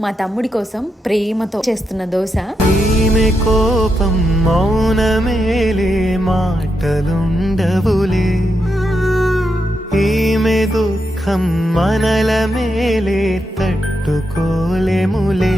మా తమ్ముడి కోసం ప్రేమతో చేస్తున్న దోశ. ఈమె కోపం మౌనమేలే, మాటలుండవులే. ఈమె దుఃఖం మనల మేలే, తట్టుకోలేములే.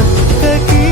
అక్కకి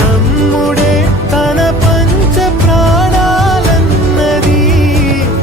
తమ్ముడే తన పంచ ప్రాణాలన్నది,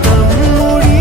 తమ్ముడి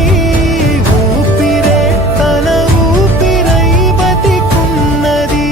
ఊపిరే తన ఊపిరై బతికున్నది.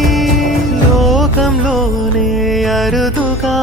లోకంలోనే అరుదుగా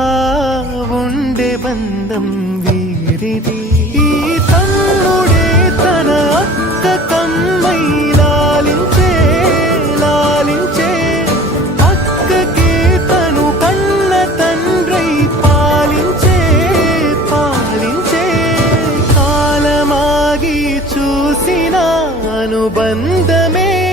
ఉండే బంధం వీరిది.